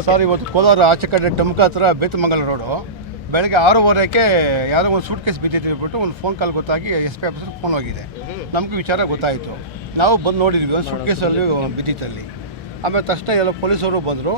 Sir, ಇವತ್ತು ಕೋಲಾರ ಆಚೆ ಕಡೆ ಟಮ್ಕ ಹತ್ರ ಬೇತಮಂಗಲ ರೋಡು ಬೆಳಗ್ಗೆ 6:30ಕ್ಕೆ ಯಾರೋ ಒಂದು ಸೂಟ್ ಕೇಸ್ ಬಿದ್ದಿತ್ತು ಹೇಳ್ಬಿಟ್ಟು ಒಂದು ಫೋನ್ ಕಾಲ್ ಗೊತ್ತಾಗಿ SP ಆಫೀಸರ್ಗೆ ಫೋನ್ ಹೋಗಿದೆ. ನಮಗೂ ವಿಚಾರ ಗೊತ್ತಾಯಿತು. ನಾವು ಬಂದು ನೋಡಿದ್ವಿ, ಒಂದು ಸೂಟ್ ಕೇಸಲ್ಲಿ ಬಿದ್ದಿತ್ತಲ್ಲಿ. ಆಮೇಲೆ ತಕ್ಷಣ ಎಲ್ಲ ಪೊಲೀಸರು ಬಂದರು,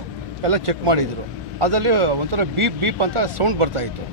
ಎಲ್ಲ ಚೆಕ್ ಮಾಡಿದರು. ಅದರಲ್ಲಿ ಒಂಥರ ಬೀಪ್ ಅಂತ ಸೌಂಡ್ ಬರ್ತಾಯಿತ್ತು.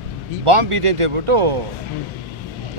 ಬಾಂಬ್ ಬಿದ್ದೆ ಅಂತ ಹೇಳ್ಬಿಟ್ಟು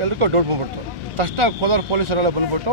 ಎಲ್ರಿಗೂ ಡೌಟ್ ಬಂದ್ಬಿಡ್ತು. ತಕ್ಷಣ ಕೋಲಾರ ಪೊಲೀಸರೆಲ್ಲ ಬಂದ್ಬಿಟ್ಟು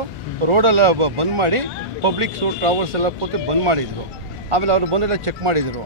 ರೋಡೆಲ್ಲ ಬಂದ್ ಮಾಡಿ ಪಬ್ಲಿಕ್ ಟ್ರಾವೆಲ್ಸ್ ಎಲ್ಲ ಕೂತು ಬಂದ್ ಮಾಡಿದರು. ಆಮೇಲೆ ಅವರು ಬಂದೆಲ್ಲ ಚೆಕ್ ಮಾಡಿದರು.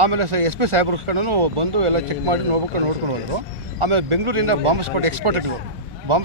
ಆಮೇಲೆ SP ಸಾಹೇಬ್ರ ಕಡೆನೂ ಬಂದು ಎಲ್ಲ ಚೆಕ್ ಮಾಡಿ ನೋಡ್ಕೊಂಡು ಹೋದರು. ಆಮೇಲೆ ಬೆಂಗಳೂರಿಂದ ಬಾಂಬ್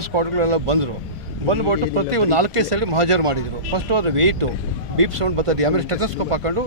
ಸ್ಕ್ವಾಡ್ಗಳೆಲ್ಲ ಬಂದ್ಬಿಟ್ಟು ಪ್ರತಿ ಒಂದು 4 ಸಲ ಮಹಾಜರು ಮಾಡಿದರು. ಫಸ್ಟು ಅದು ವೆಯ್ಟು ಬೀಪ್ ಸೌಂಡ್ ಬರ್ತದೆ, ಆಮೇಲೆ ಸ್ಟೆಥೋಸ್ಕೋಪ್ ಹಾಕೊಂಡು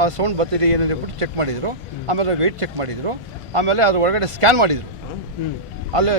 ಆ ಸೌಂಡ್ ಬರ್ತಿದೆ ಏನೇನು ಹೇಳ್ಬಿಟ್ಟು ಚೆಕ್ ಮಾಡಿದರು. ಆಮೇಲೆ ವೆಯ್ಟ್ ಚೆಕ್ ಮಾಡಿದರು. ಆಮೇಲೆ ಅದ್ರ ಒಳಗಡೆ ಸ್ಕ್ಯಾನ್ ಮಾಡಿದರು. ಅಲ್ಲಿ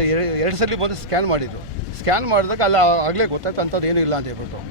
2 ಸಲ ಬಂದು ಸ್ಕ್ಯಾನ್ ಮಾಡಿದರು. ಸ್ಕ್ಯಾನ್ ಮಾಡಿದಾಗ ಅಲ್ಲಿ ಆಗಲೇ ಗೊತ್ತಾಯ್ತು ಅಂಥದ್ದು ಏನೂ ಇಲ್ಲ ಅಂತ ಹೇಳ್ಬಿಟ್ಟು.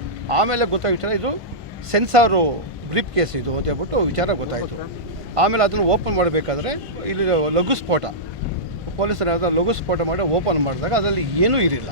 ಆಮೇಲೆ ಗೊತ್ತಾಗಿತ್ತು ಇದು ಸೆನ್ಸಾರು ಬ್ರೀಫ್ ಕೇಸ್ ಇದು ಅಂತ ಹೇಳ್ಬಿಟ್ಟು ವಿಚಾರ ಗೊತ್ತಾಯಿತು. ಆಮೇಲೆ ಅದನ್ನು ಓಪನ್ ಮಾಡಬೇಕಾದ್ರೆ ಇಲ್ಲಿ ಲಘು ಸ್ಫೋಟ, ಪೊಲೀಸರು ಲಘು ಸ್ಫೋಟ ಮಾಡಿ ಓಪನ್ ಮಾಡಿದಾಗ ಅದರಲ್ಲಿ ಏನೂ ಇರಲಿಲ್ಲ.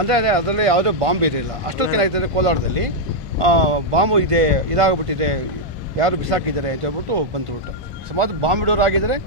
ಅಂದರೆ ಅದರಲ್ಲಿ ಯಾವುದೇ ಬಾಂಬ್ ಇರಲಿಲ್ಲ. ಅಷ್ಟೊತ್ತೇನಾಯ್ತದೆ, ಕೋಲಾರದಲ್ಲಿ ಬಾಂಬು ಇದೆ, ಇದಾಗ್ಬಿಟ್ಟಿದೆ, ಯಾರು ಬಿಸಾಕಿದ್ದಾರೆ ಅಂತ ಹೇಳ್ಬಿಟ್ಟು ಬಂದುಬಿಟ್ಟು ಸುಮಾರು ಬಾಂಬ್ ಇಡೋರು ಆಗಿದ್ದಾರೆ.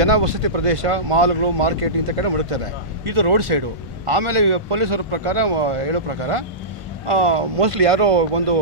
ಜನ ವಸತಿ ಪ್ರದೇಶ, ಮಾಲ್ಗಳು, ಮಾರ್ಕೆಟ್ ಇಂಥ ಕಡೆ ಬಿಡುತ್ತಾರೆ. ಇದು ರೋಡ್ ಸೈಡು. ಆಮೇಲೆ ಪೊಲೀಸರ ಪ್ರಕಾರ ಹೇಳೋ ಪ್ರಕಾರ ಮೋಸ್ಟ್ಲಿ ಯಾರೋ ಒಂದು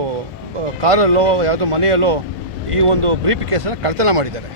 ಕಾರಲ್ಲೋ ಯಾವುದೋ ಮನೆಯಲ್ಲೋ ಈ ಒಂದು ಬ್ರೀಫ್ ಕೇಸನ್ನು ಕಳ್ತನ ಮಾಡಿದ್ದಾರೆ.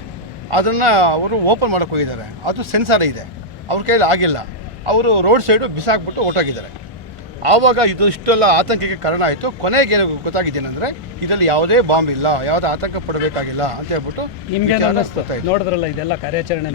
ಅದನ್ನು ಅವರು ಓಪನ್ ಮಾಡೋಕ್ಕೆ ಹೋಗಿದ್ದಾರೆ. ಅದು ಸೆನ್ಸಾರ್ ಇದೆ, ಅವ್ರ ಕೈಯಲ್ಲಿ ಆಗಿಲ್ಲ. ಅವರು ರೋಡ್ ಸೈಡು ಬಿಸಾಕ್ಬಿಟ್ಟು ಹೊರಟೋಗಿದ್ದಾರೆ. ಆವಾಗ ಇದು ಇಷ್ಟೆಲ್ಲ ಆತಂಕಕ್ಕೆ ಕಾರಣ ಆಯಿತು. ಕೊನೆಗೆ ಏನು ಗೊತ್ತಾಗಿದ್ದೇನೆಂದರೆ ಇದರಲ್ಲಿ ಯಾವುದೇ ಬಾಂಬ್ ಇಲ್ಲ, ಯಾವುದೇ ಆತಂಕ ಪಡಬೇಕಾಗಿಲ್ಲ ಅಂತ ಹೇಳ್ಬಿಟ್ಟು ನೋಡಿದ್ರಲ್ಲ ಇದೆಲ್ಲ ಕಾರ್ಯಾಚರಣೆ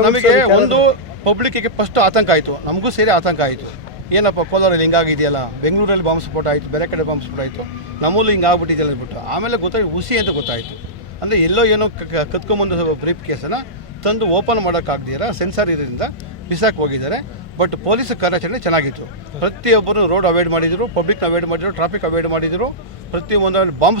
ನಮಗೆ ಒಂದು ಪಬ್ಲಿಕ್ಕಿಗೆ ಫಸ್ಟ್ ಆತಂಕ ಆಯಿತು, ನಮಗೂ ಸೇರಿ ಆತಂಕ ಆಯಿತು. ಏನಪ್ಪ ಕೋಲಾರಲ್ಲಿ ಹಿಂಗಾಗಿದೆಯಲ್ಲ, ಬೆಂಗಳೂರಲ್ಲಿ ಬಾಂಬ್ ಸ್ಫೋಟ ಆಯಿತು, ಬೇರೆ ಕಡೆ ಬಾಂಬ್ ಸ್ಫೋಟ ಆಯಿತು, ನಮ್ಮಲ್ಲೂ ಹಿಂಗೆ ಆಗ್ಬಿಟ್ಟಿದೆಯಲ್ಲ ಅಂದ್ಬಿಟ್ಟು. ಆಮೇಲೆ ಗೊತ್ತಾಯ್ತು ಹುಸಿ ಅಂತ ಗೊತ್ತಾಯಿತು. ಅಂದರೆ ಎಲ್ಲೋ ಏನೋ ಕತ್ಕೊಂಬಂದು ಬ್ರೀಫ್ ಕೇಸನ್ನು ತಂದು ಓಪನ್ ಮಾಡೋಕ್ಕಾಗ್ದಿರ ಸೆನ್ಸಾರ್ ಇದರಿಂದ ಬಿಸಾಕಿ ಹೋಗಿದ್ದಾರೆ. ಬಟ್ ಪೊಲೀಸ್ ಕಾರ್ಯಾಚರಣೆ ಚೆನ್ನಾಗಿತ್ತು. ಪ್ರತಿಯೊಬ್ಬರು ರೋಡ್ ಅವಾಯ್ಡ್ ಮಾಡಿದರು, ಪಬ್ಲಿಕ್ನ ಅವಾಯ್ಡ್ ಮಾಡಿದರು, ಟ್ರಾಫಿಕ್ ಅವಾಯ್ಡ್ ಮಾಡಿದರು. ಪ್ರತಿಯೊಂದು bomb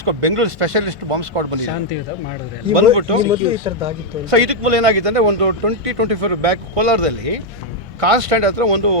squad, Bengaluru specialist bomb squad ಬಂದ್ಬಿಟ್ಟು ಸೊ ಇದಕ್ಕೆ ಮೂಲ ಏನಾಗಿತ್ತು ಅಂದರೆ ಒಂದು 20-24 ಬ್ಯಾಕ್ ಕೋಲಾರದಲ್ಲಿ ಕಾರ್ ಸ್ಟ್ಯಾಂಡ್ ಹತ್ರ ಒಂದು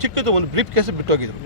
ಚಿಕ್ಕದು ಒಂದು ಬ್ರೀಫ್ ಕೇಸ್ ಬಿಟ್ಟೋಗಿದ್ರು.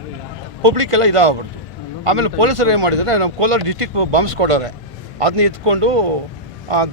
ಪಬ್ಲಿಕ್ ಎಲ್ಲ ಇದಾಗ್ಬಿಡ್ತು. ಆಮೇಲೆ ಪೊಲೀಸರು ಏನು ಮಾಡಿದರೆ, ನಮ್ಮ ಕೋಲಾರ ಡಿಸ್ಟಿಕ್ ಬಾಂಬ್ ಸ್ಕ್ವಾಡ್ ಅವರೇ ಅದನ್ನ ಎತ್ಕೊಂಡು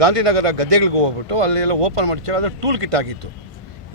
ಗಾಂಧಿನಗರ ಗದ್ದೆಗಳಿಗೆ ಹೋಗ್ಬಿಟ್ಟು ಅಲ್ಲೆಲ್ಲ ಓಪನ್ ಮಾಡಿ ಅದು ಟೂಲ್ ಕಿಟ್ ಆಗಿತ್ತು.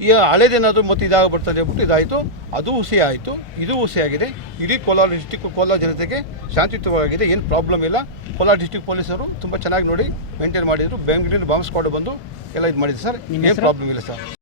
ಈ ಹಳೇದೇನಾದರೂ ಮತ್ತೆ ಇದಾಗ್ಬಿಡ್ತದೆ ಅಂದ್ಬಿಟ್ಟು ಇದಾಯಿತು. ಅದು ಹುಸಿ ಆಯಿತು, ಇದು ಹುಸಿ ಆಗಿದೆ. ಇಡೀ ಕೋಲಾರ ಡಿಸ್ಟಿಕ್, ಕೋಲಾರ ಜನತೆಗೆ ಶಾಂತಿಯುತವಾಗಿದೆ, ಏನು ಪ್ರಾಬ್ಲಮ್ ಇಲ್ಲ. ಕೋಲಾರ ಡಿಸ್ಟಿಕ್ ಪೊಲೀಸರು ತುಂಬ ಚೆನ್ನಾಗಿ ನೋಡಿ ಮೇಂಟೈನ್ ಮಾಡಿದರು. ಬೆಂಗಳೂರಿನ ಬಾಂಬ್ ಸ್ಕ್ವಾಡ್ ಬಂದು ಎಲ್ಲ ಇದು ಮಾಡಿದ್ರು ಸರ್, ಏನು ಪ್ರಾಬ್ಲಮ್ ಇಲ್ಲ ಸರ್.